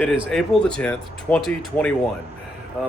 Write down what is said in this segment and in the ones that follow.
It is April the 10th, 2021.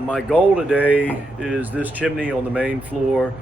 My goal today is this chimney on the main floor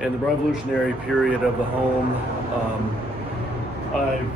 in the revolutionary period of the home. I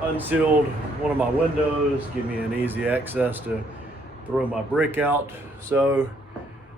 unsealed one of my windows, give me an easy access to throw my brick out. So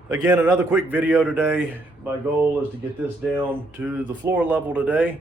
again, another quick video today. My goal is to get this down to the floor level today.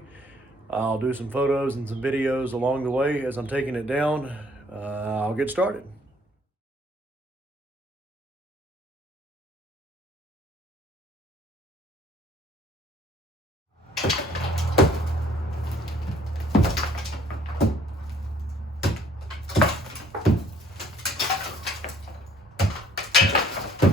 I'll do some photos and some videos along the way as I'm taking it down. I'll get started.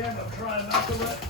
And I'm trying not to let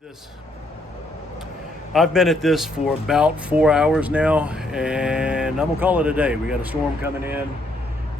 this. I've been at this for about 4 hours now, and I'm gonna call it a day. We got a storm coming in.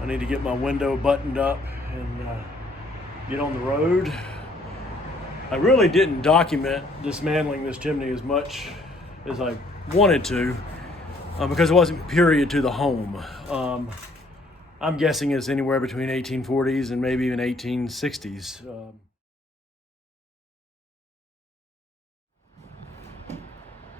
I need to get my window buttoned up and get on the road. I really didn't document dismantling this chimney as much as I wanted to because it wasn't period to the home. I'm guessing it's anywhere between 1840s and maybe even 1860s.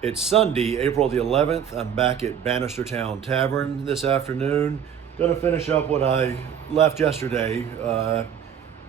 It's Sunday, April the 11th. I'm back at Bannistertown Tavern this afternoon. Gonna finish up what I left yesterday.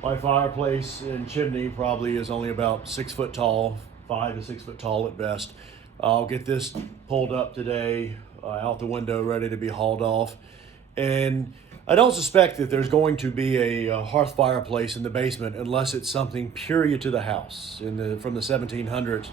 My fireplace and chimney probably is only about 6 foot tall, 5 to 6 foot tall at best. I'll get this pulled up today, out the window, ready to be hauled off. And I don't suspect that there's going to be a hearth fireplace in the basement unless it's something period to the house from the 1700s.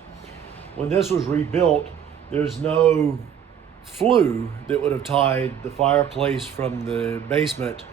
When this was rebuilt, there's no flue that would have tied the fireplace from the basement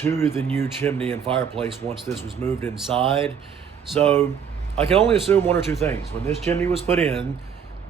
to the new chimney and fireplace once this was moved inside. So I can only assume one or two things. When this chimney was put in,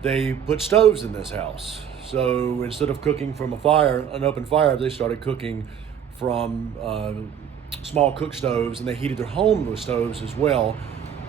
they put stoves in this house. So instead of cooking from an open fire, they started cooking from small cook stoves, and they heated their home with stoves as well.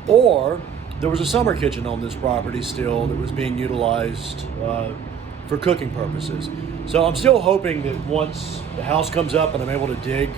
Or there was a summer kitchen on this property still that was being utilized for cooking purposes. So I'm still hoping that once the house comes up and I'm able to dig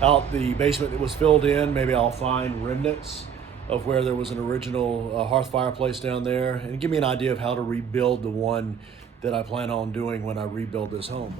out the basement that was filled in, maybe I'll find remnants of where there was an original hearth fireplace down there and give me an idea of how to rebuild the one that I plan on doing when I rebuild this home.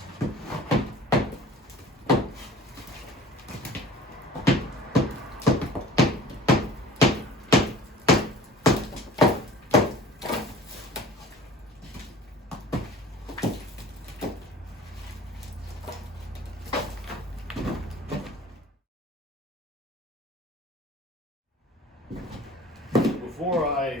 Before I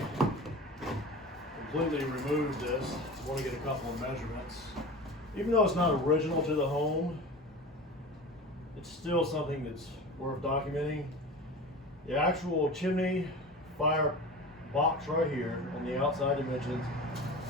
completely remove this, I want to get a couple of measurements. Even though it's not original to the home, it's still something that's worth documenting. The actual chimney fire box right here on the outside dimensions,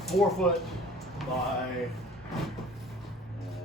4 foot by,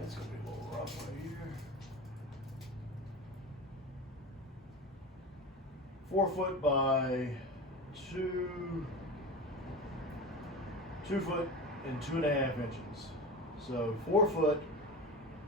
it's going to be a little rough right here. 4 foot by 2 foot and 2.5 inches. So 4 foot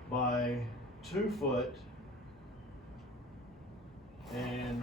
by 2 foot and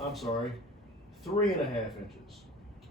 3.5 inches.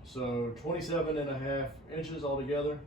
So 27.5 inches altogether.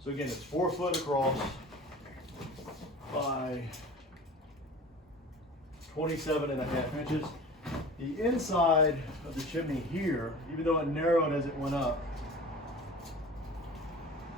So again, it's 4 foot across by 27.5 inches. The inside of the chimney here, even though it narrowed as it went up,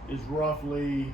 is roughly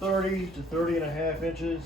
30 to 30.5 inches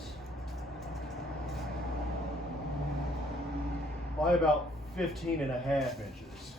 by about 15.5 inches.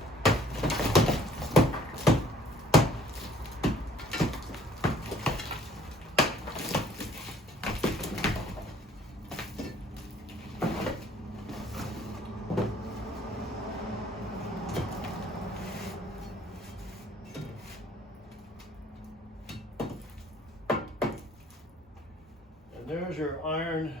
And there's your iron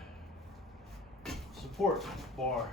support bar.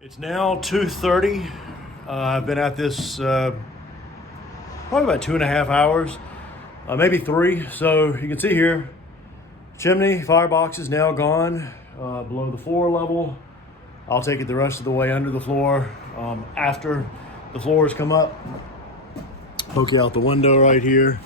It's now 2:30. I've been at this probably about 2.5 hours, maybe 3. So you can see here, chimney, firebox is now gone below the floor level. I'll take it the rest of the way under the floor after the floors come up. Poke out the window right here.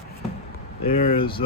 There is,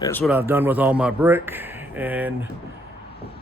that's what I've done with all my brick. And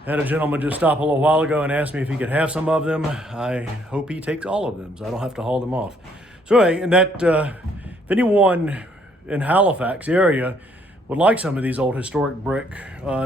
had a gentleman just stop a little while ago and ask me if he could have some of them. I hope he takes all of them so I don't have to haul them off. So anyway, and that, if anyone in Halifax area would like some of these old historic brick,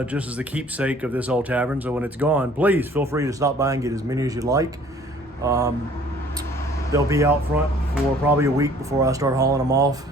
just as the keepsake of this old tavern, so when it's gone, please feel free to stop by and get as many as you like. They'll be out front for probably a week before I start hauling them off.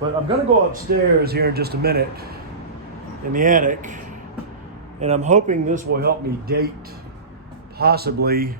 But I'm gonna go upstairs here in just a minute in the attic, and I'm hoping this will help me date possibly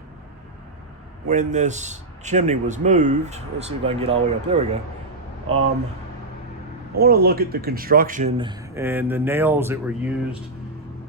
when this chimney was moved. Let's see if I can get all the way up. There we go. I want to look at the construction and the nails that were used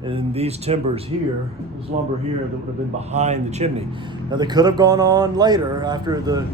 in these timbers here, this lumber here that would have been behind the chimney. Now they could have gone on later after the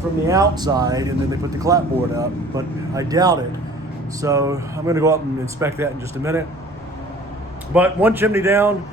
from the outside, and then they put the clapboard up, but I doubt it. So I'm going to go up and inspect that in just a minute. But one chimney down,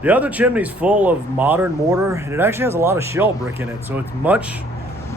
the other chimney's full of modern mortar, and it actually has a lot of shell brick in it, so it's much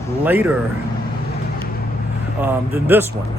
later than this one.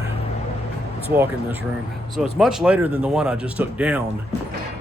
Let's walk in this room. So it's much later than the one I just took down.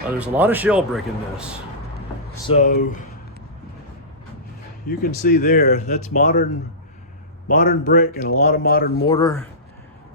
There's a lot of shell brick in this. So you can see there, that's modern brick and a lot of modern mortar.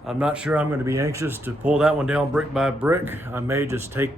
I'm not sure I'm going to be anxious to pull that one down brick by brick. I may just take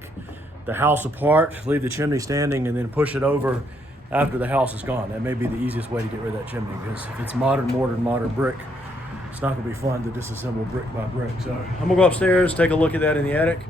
the house apart, leave the chimney standing, and then push it over after the house is gone. That may be the easiest way to get rid of that chimney, because if it's modern mortar and modern brick, it's not going to be fun to disassemble brick by brick. So I'm going to go upstairs, take a look at that in the attic.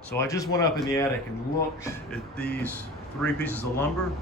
So I just went up in the attic and looked at these 3 pieces of lumber.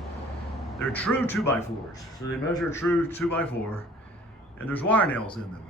They're true 2x4s. So they measure true 2x4, and there's wire nails in them.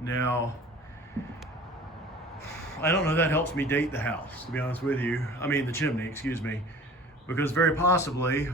Now, I don't know if that helps me date the house, to be honest with you. I mean, the chimney, excuse me. Because very possibly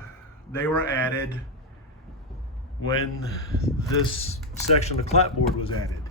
they were added when this section of the clapboard was added.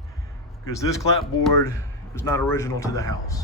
Because this clapboard is not original to the house.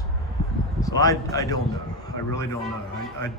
So I don't know. I really don't know. I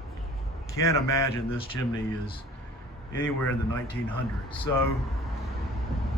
can't imagine this chimney is anywhere in the 1900s.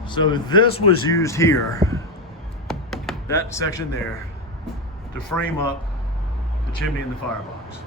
So this was used here, that section there, to frame up the chimney and the firebox.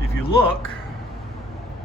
If you look,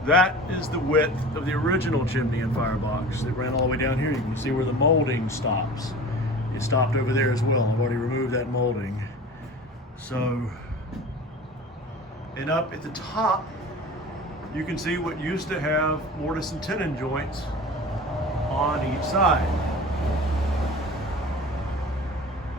that is the width of the original chimney and firebox that ran all the way down here. You can see where the molding stops. It stopped over there as well. I've already removed that molding. So, and up at the top, you can see what used to have mortise and tenon joints on each side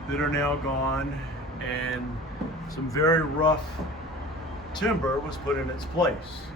that are now gone, and some very rough timber was put in its place.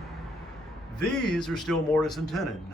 These are still mortise and tenon,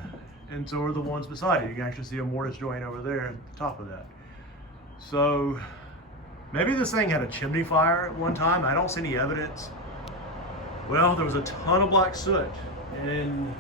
and so are the ones beside it. You can actually see a mortise joint over there at the top of that. So maybe this thing had a chimney fire at one time. I don't see any evidence. Well, there was a ton of black soot in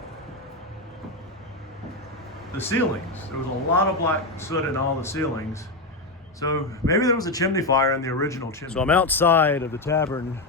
the ceilings. There was a lot of black soot in all the ceilings. So maybe there was a chimney fire in the original chimney. So I'm outside of the tavern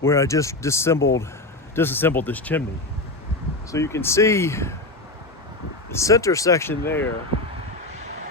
where I just disassembled this chimney. So you can see the center section there.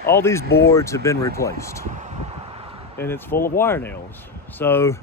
All these boards have been replaced, and it's full of wire nails. So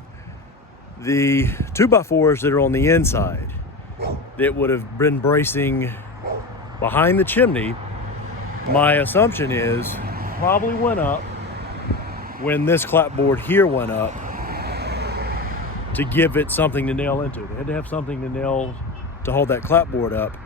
the 2x4s that are on the inside that would have been bracing behind the chimney, my assumption is probably went up when this clapboard here went up to give it something to nail into. They had to have something to nail to hold that clapboard up.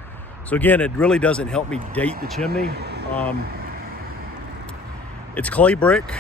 So again, it really doesn't help me date the chimney. It's clay brick,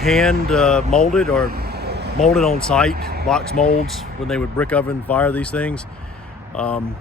hand molded or molded on site, box molds when they would brick oven fire these things. And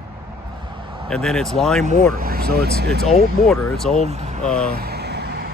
then it's lime mortar. So it's old mortar. It's old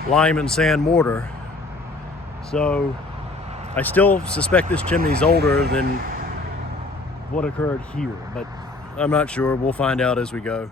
lime and sand mortar. So I still suspect this chimney's older than what occurred here, but I'm not sure. We'll find out as we go.